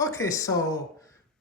Okay, so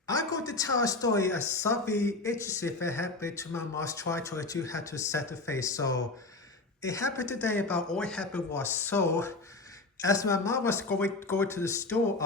I'm going to tell a story as something interesting that happened to my mom's 2022 Hyundai Santa Fe. So it happened today, but all it happened was as my mom was going to the store,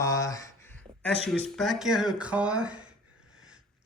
as she was back in her car,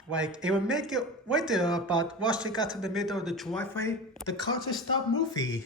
like it would make it winter, but once she got to the middle of the driveway, the car just stopped moving.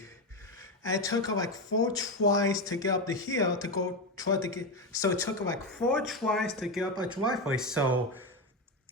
And it took her like 4 tries to get up the hill to go try to get. So it took her like 4 tries to get up a driveway. So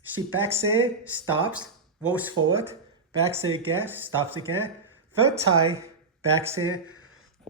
she backs in, stops, rolls forward, backs in again, stops again. Third time, backs in.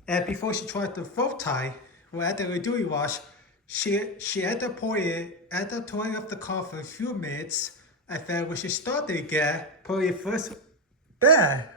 And before she tried the fourth time, what ended up doing was she ended up turning off the car for a few minutes. And then when she started again, putting it first back.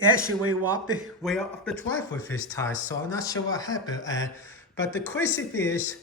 Actually walked the way up the driveway this time, so I'm not sure what happened. But the crazy thing is,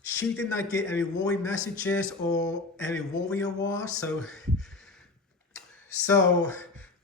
she did not get any warning messages or any warning alarm. So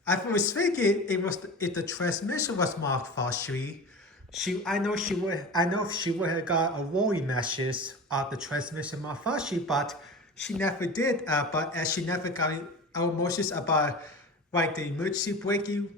I was thinking it was if the transmission was malfunctioning. I know she would have got a warning message of the transmission malfunctioning, but she never did. But as she never got a message about like the emergency braking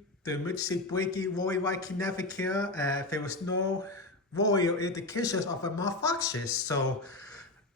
warning light can never kill. There was no warning or indications of a malfunction. So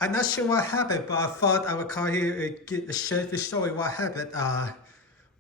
I'm not sure what happened, but I thought I would come here and share the story what happened.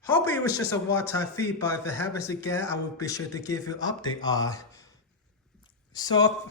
Hoping it was just a one-time thing, but if it happens again, I will be sure to give you an update. So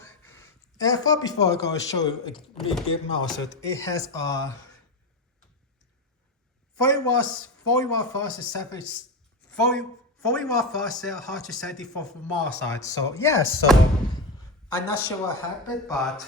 I thought before I go and show you a bit more, so it has 41 versus 41 versus 174 from our side. So yeah, so I'm not sure what happened, but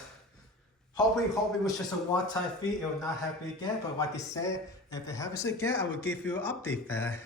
hopefully it was just a one-time thing. It will not happen again. But like I said, if it happens again, I will give you an update there.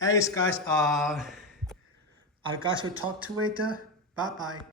Anyways, guys, I guys will talk to you later. Bye bye.